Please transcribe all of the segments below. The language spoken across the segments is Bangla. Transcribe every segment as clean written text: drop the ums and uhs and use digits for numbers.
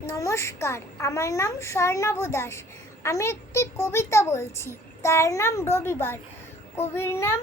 নমস্কার, আমার নাম স্বর্ণাভ দাস। আমি একটি কবিতা বলছি, তার নাম রবিবার। কবির নাম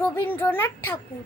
রবীন্দ্রনাথ ঠাকুর।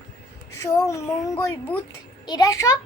সোম, মঙ্গল, বুধ এরা সব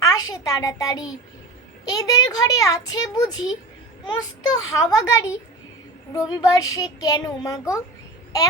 আসে তাড়াতাড়ি। এদের ঘরে আছে বুঝি মস্ত হাওয়া গাড়ি। রবিবার সে কেন মাগো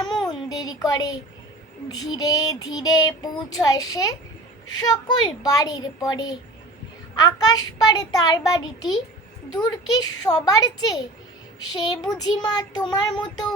এমন দেরি করে? ধীরে ধীরে পৌঁছয় সে সকল বাড়ির পরে। আকাশ পারে তার বাড়িটি দূর কি সবার চেয়ে? সে বুঝি মা তোমার মতো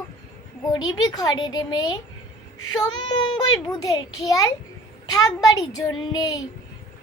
গরিবি ঘরের মেয়ে। সোম, মঙ্গল, বুধের খেয়াল থাকবারই জন্যেই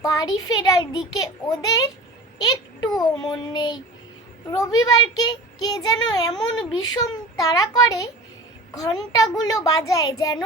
বাড়ি ফেরার দিকে ওদের একটুও মন নেই। রবিবারকে কে যেন এমন বিষম তাড়া করে, ঘন্টাগুলো বাজায় যেন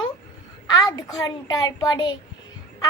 আধ ঘন্টার পরে।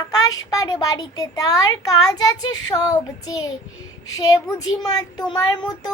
আকাশ পারে বাড়িতে তার কাজ আছে সব চেয়ে। সে বুঝি মা তোমার মতো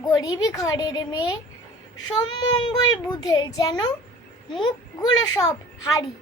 গরিবি ঘরের মেয়ে। সোম, মঙ্গল, বুধের যেন মুখগুলো সব হারি।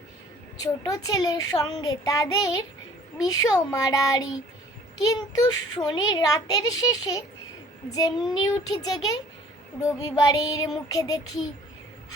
ছোট ছেলের সঙ্গে তাদের বিষম মারাড়ি। কিন্তু শনির রাতের শেষে যেমনি উঠি জেগে, রবিবারের মুখে দেখি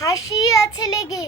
হাসি আছে লেগে।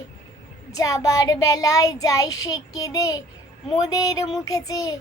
যাবার বেলায় যায় সে কেঁদে মোদের মুখে চেয়ে।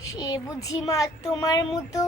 সে বুঝি মা তোমার মতো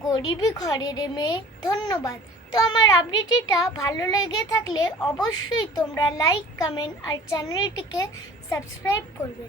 গরিবি ঘরের মেয়ে। ধন্যবাদ। তো আমার আবৃত্তিটা ভালো লেগে থাকলে অবশ্যই তোমরা লাইক, কমেন্ট আর চ্যানেলটিকে সাবস্ক্রাইব করবে।